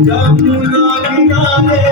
जमुना किनारे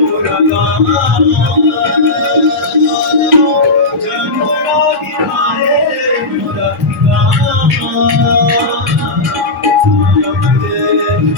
मोरा गाँव, जमुना किनारे मोरा गाँव, सामने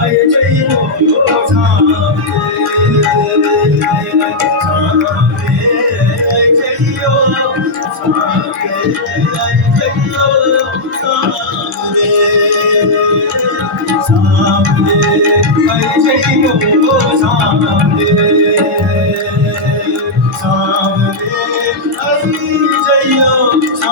आई जइयो सामने, सामने आई जइयो सामने, आई जइयो सामने, सामने आई जइयो सामने।